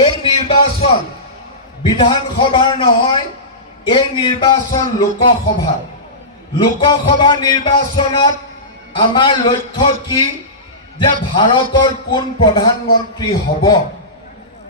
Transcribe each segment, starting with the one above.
এই নিৰ্বাচন বিধানসভাৰ নহয়, এই নিৰ্বাচন লোকসভাৰ। লোকসভা নিৰ্বাচনত আমাৰ লক্ষ্য কি যে ভাৰতৰ কোন প্ৰধানমন্ত্ৰী হ'ব।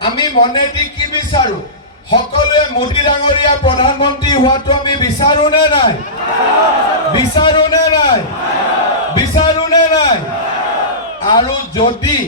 আমি মনেদি কি বিচাৰো? সকলোৱে মোদী ডাঙৰীয়া প্ৰধানমন্ত্ৰী হোৱাটো আমি বিচাৰো নে নাই? বিচাৰো নে নাই? বিচাৰো নে নাই? আৰু যদি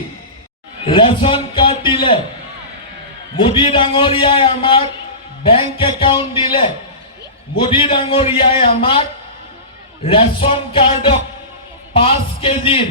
ৰেচন কাৰ্ড দিলে, মোদী ডাঙৰীয়াই আমাক বেংক একাউণ্ট দিলে, মোদী ডাঙৰীয়াই আমাক ৰেচন কাৰ্ডক 5 কেজিৰ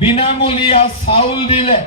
বিনামূলীয়া চাউল দিলে,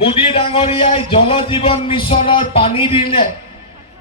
মোদী ডাঙৰীয়াই জল জীৱন মিছনৰ পানী দিলে,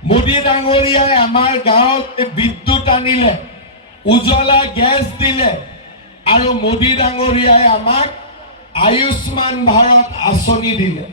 মোদী ডাঙৰীয়াই আমাৰ গাঁৱত বিদ্যুৎ আনিলে, উজ্জ্বলা গেছ দিলে, আৰু মোদী ডাঙৰীয়াই আমাক আয়ুষ্মান ভাৰত আঁচনি দিলে।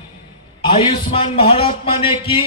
আয়ুষ্মান ভাৰত মানে কি?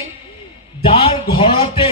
যাৰ ঘৰতে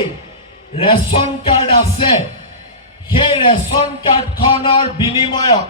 ৰেচন কাৰ্ড আছে, সেই ৰেচন কাৰ্ডখনৰ বিনিময়ত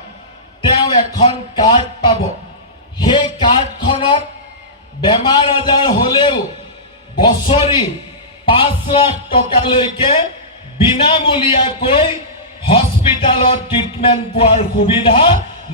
তেওঁ এখন কাৰ্ড পাব। সেই কাৰ্ডখনত বেমাৰ আজাৰ হলেও বছৰি 5 লাখ টকালৈকে বিনামূলীয়াকৈ হস্পিটালত ট্ৰিটমেণ্ট পোৱাৰ সুবিধা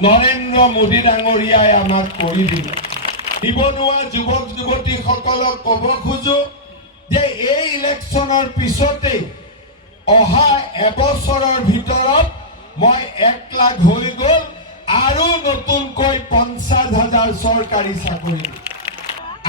নৰেন্দ্ৰ মোদী ডাঙৰীয়াই আমাক কৰি দিলে। নিবনুৱা যুৱক যুৱতীসকলক ক'ব খোজো যে এই ইলেকশ্যনৰ পিছতেই অহা এবছৰৰ ভিতৰত মই 1 লাখ হৈ গ'ল আৰু নতুনকৈ 50,000 চৰকাৰী চাকৰি।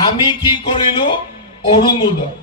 আমি কি কৰিলো? অৰুণোদয়।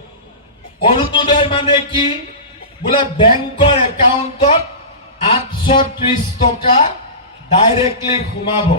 অৰুণোদয় মানে কি? বোলে বেংকৰ একাউণ্টত 830 টকা ডাইৰেক্টলি সোমাব।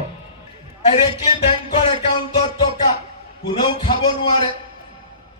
ডাইৰেক্টলি বেংকৰ একাউণ্টত টকা কোনেও খাব নোৱাৰে।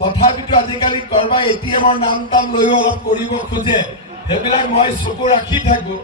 তথাপিতো আজিকালি কৰবাই এটিএমৰ নাম টাম লৈ অলপ কৰিব খোজে, সেইবিলাক মই চকু ৰাখি থাকো।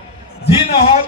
যি নহওক,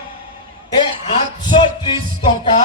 এই 830 টকা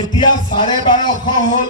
এতিয়া 1250 হ'ল।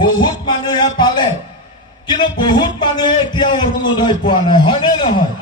বহুত মানুহে পালে, কিন্তু বহুত মানুহে এতিয়া অৰুণোদয় পোৱা নাই, হয়নে নহয়?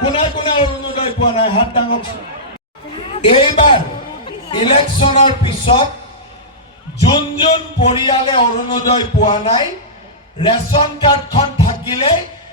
কোনে কোনে অৰুণোদয় পোৱা নাই? হাত দাঙকচোন। এইবাৰ ইলেকশ্যনৰ পিছত যোন যোন পৰিয়ালে অৰুণোদয় পোৱা নাই, ৰেচন কাৰ্ডখন থাকিলে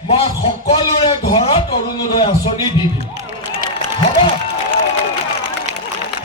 মই সকলোৰে ঘৰত অৰুণোদয় আঁচনি দি দিম। হ'ব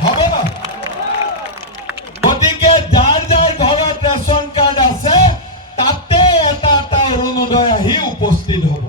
হ'ব। গতিকে যাৰ যাৰ ঘৰত ৰেচন কাৰ্ড আছে, তাতে এটা এটা অৰুণোদয় আহি উপস্থিত হ'ব।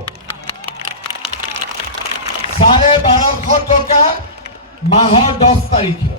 1250 টকা মাহৰ 10 তাৰিখে।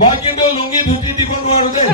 মই কিন্তু লুঙি ধুতি দিব নোৱাৰো দেই,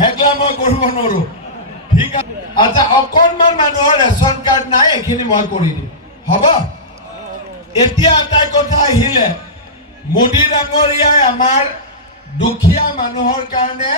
হেগলা মই কৰিব নোৱাৰো। ঠিক আছে, আচ্ছা, অকণমান মানুহৰ ৰেচন কাৰ্ড নাই, এইখিনি মই কৰি দিম। হ'ব। এতিয়া এটা কথা আহিলে, মোদী ডাঙৰীয়াই আমাৰ দুখীয়া মানুহৰ কাৰণে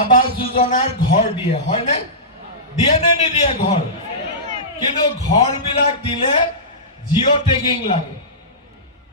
আৱাস যোজনাৰ ঘৰ দিয়ে, হয়নে? দিয়ে নে নিদিয়ে ঘৰ? কিন্তু ঘৰবিলাক দিলে জিঅ' টেগিং লাগে।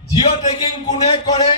জিঅ' টেগিং কোনে কৰে?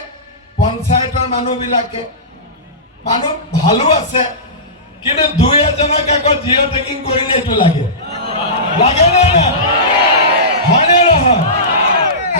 পঞ্চায়তৰ মানুহবিলাকে। মানুহ ভালো আছে, কিন্তু 2-এজনক আকৌ জিঅ' টেগিং কৰিলে এইটো লাগে। লাগে নে নাই? হয়নে নহয়?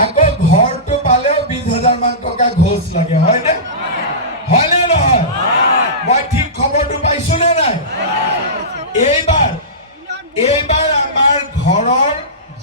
আকৌ ঘৰটো পালেও 20,000 মান টকা ঘোষ লাগে, হয়নে? হয়নে নহয়? মই ঠিক খবৰটো পাইছো নে নাই? এইবাৰ আমাৰ ঘৰৰ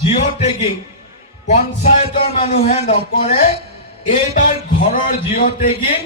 জিঅ' টেগিং পঞ্চায়তৰ মানুহে নকৰে। এইবাৰ ঘৰৰ জিঅ' টেগিং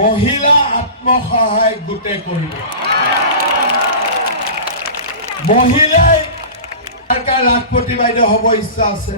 মহিলা আত্মসহায়ক গোটে কৰিব। মহিলাই ৰাষ্ট্ৰপতি বাইদেউ হ'ব ইচ্ছা আছে?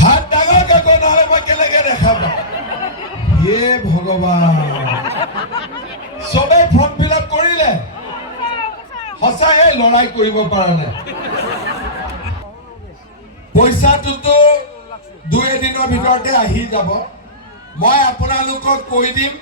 হাত ডাঙৰ কাকো নহলে মই কেনেকে দেখাব? হে ভগৱান, চবেই ফৰ্ম ফিল আপ কৰিলে? সঁচাই লৰাই কৰিব পৰা নাই। পইচাটোতো 2-এদিনৰ ভিতৰতে আহি যাব। মই আপোনালোকক কৈ দিম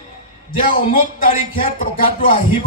যে অমুক তাৰিখে টকাটো আহিব।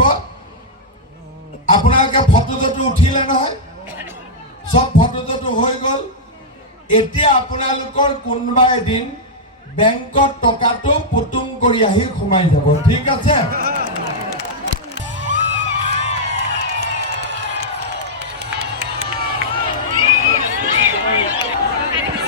আপোনালোকে ফটোটো উঠিলে নহয়? সব ফটোটো হৈ গ'ল। এতিয়া আপোনালোকৰ কোনোবা এদিন বেংকত টকাটো পুতুং কৰি আহি সোমাই যাব। ঠিক আছে?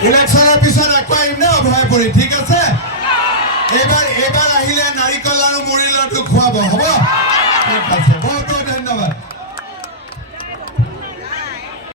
ইলেকশ্যনৰ পিছত আকৌ আহিম ন ভয় পৰি। ঠিক আছে? এইবাৰ আহিলে নাৰিকল আৰু মুড়ি লাডু খুৱাব। হ'ব?